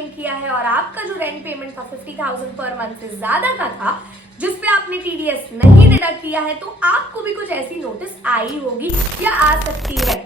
Claim किया है और आपका जो रेंट पेमेंट था 50,000 पर मंथ से ज्यादा का था, जिसपे आपने टीडीएस नहीं डिडक्ट किया है, तो आपको भी कुछ ऐसी नोटिस आई होगी या आ सकती है।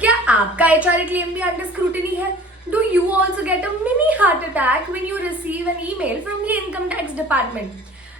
क्या आपका एचआरए क्लेम भी अंडर स्क्रूटिनी है? Do you also get a mini heart attack when you receive an email from the income tax department?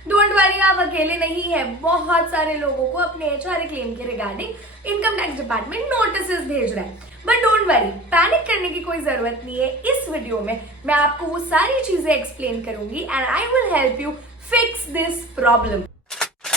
Don't worry, आप अकेले नहीं है। बहुत सारे लोगों को अपने एचआरए क्लेम के regarding income tax department notice भेज रहा है। बट डोंट वरी, पैनिक करने की कोई जरूरत नहीं है। इस वीडियो में मैं आपको वो सारी चीजें एक्सप्लेन करूंगी and I will help you fix this problem.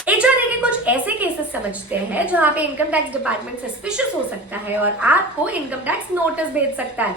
HRA के कुछ ऐसे केसेस समझते हैं जहां पे इनकम टैक्स डिपार्टमेंट सस्पिशियस हो सकता है और आपको इनकम टैक्स नोटिस भेज सकता है।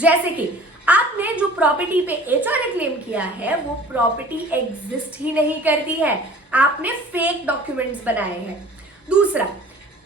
जैसे कि आपने जो प्रॉपर्टी पे एचआरए क्लेम किया है वो प्रॉपर्टी एग्जिस्ट ही नहीं करती है, आपने फेक डॉक्यूमेंट्स बनाए हैं। दूसरा,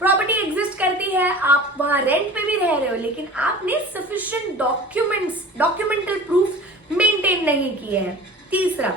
प्रॉपर्टी एग्जिस्ट करती है, आप वहां रेंट पे भी रह रहे हो, लेकिन आपने सफिशिएंट डॉक्यूमेंटल प्रूफ मेंटेन नहीं किए हैं। तीसरा,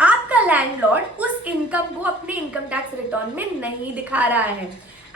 आपका लैंडलॉर्ड उस इनकम को अपने इनकम टैक्स रिटर्न में नहीं दिखा रहा है।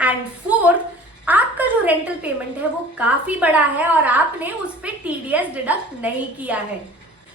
एंड फोर्थ, आपका जो रेंटल पेमेंट है वो काफी बड़ा है और आपने उस पे टीडीएस डिडक्ट नहीं किया है।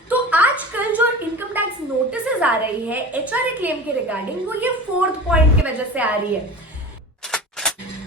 तो आजकल जो इनकम टैक्स नोटिसेस आ रही है एचआरए क्लेम के रिगार्डिंग, वो ये फोर्थ पॉइंट की वजह से आ रही है।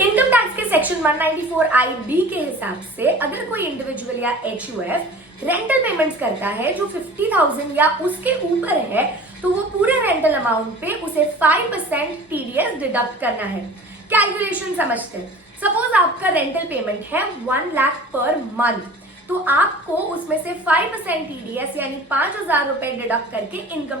इनकम टैक्स के सेक्शन 194(I)(B के हिसाब से अगर कोई इंडिविजुअल या एचयूएफ रेंटल पेमेंट्स करता है जो 50,000 या उसके ऊपर है, तो वो पूरे रेंटल अमाउंट पे उसे 5% टीडीएस डिडक्ट करना है। कैलकुलेशन समझते हैं। सपोज आपका रेंटल पेमेंट है 1 लाख पर मंथ, तो आपको उसमें से 5% टीडीएस यानी 5,000 रुपए डिडक्ट करके इनकम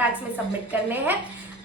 टैक्स में सबमिट करने हैं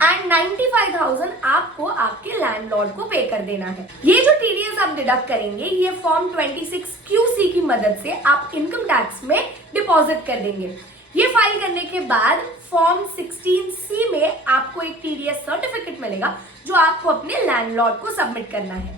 एंड 95,000 आपको आपके लैंडलॉर्ड को पे कर देना है। ये जो टीडीएस आप डिडक्ट करेंगे ये फॉर्म 26QC की मदद से आप इनकम टैक्स में डिपॉजिट कर देंगे। ये फाइल करने के बाद फॉर्म 16C में आपको एक टीडीएस सर्टिफिकेट मिलेगा जो आपको अपने लैंडलॉर्ड को सबमिट करना है।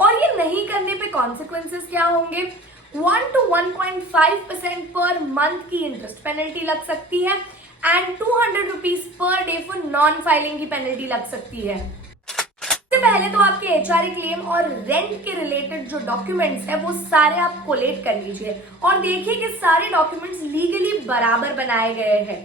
और ये नहीं करने पे कॉन्सिक्वेंसेस क्या होंगे? 1 to 1.5% पर मंथ की इंटरेस्ट पेनल्टी लग सकती है and 200 rupees per day for non filing की पेनल्टी लग सकती है। इससे पहले तो आपके एचआरए क्लेम और रेंट के रिलेटेड जो डॉक्यूमेंट्स है वो सारे आप कोलेट कर लीजिए और देखिए कि सारे डॉक्यूमेंट्स लीगली बराबर बनाए गए हैं।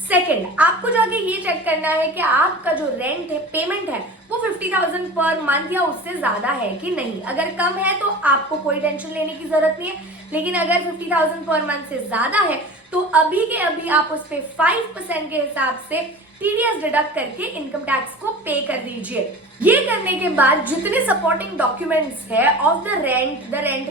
सेकंड, आपको जाके ये चेक करना है कि आपका जो रेंट है, पेमेंट है, वो 50,000 पर मंथ या उससे ज्यादा है कि नहीं। अगर कम है तो आपको कोई टेंशन लेने की जरूरत नहीं है, लेकिन अगर 50,000 पर मंथ से ज्यादा है तो अभी के अभी आप उस पे 5% के हिसाब से टीडीएस डिडक्ट करके इनकम टैक्स को पे कर दीजिए। ये करने के बाद जितने सपोर्टिंग डॉक्यूमेंट्स है of the rent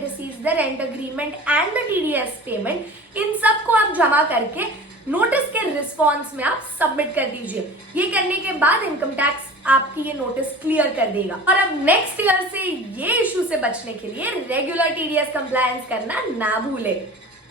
received, the rent agreement and the TDS payment, इन सबको आप जमा करके नोटिस के रिस्पॉन्स में आप सबमिट कर दीजिए। ये करने के बाद इनकम टैक्स आपकी ये नोटिस क्लियर कर देगा। और अब नेक्स्ट ईयर से ये इश्यू से बचने के लिए रेगुलर टीडीएस कंप्लायंस करना ना भूले।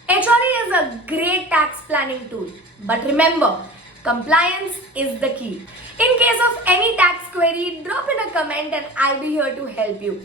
HRA is a great tax planning tool, but remember, compliance is the key. In case of any tax query, drop in a comment and I'll be here to help you.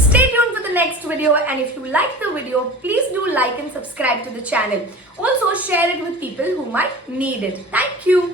Stay tuned for the next video, and if you like the video, please do like and subscribe to the channel. Also share it with people who might need it. Thank you.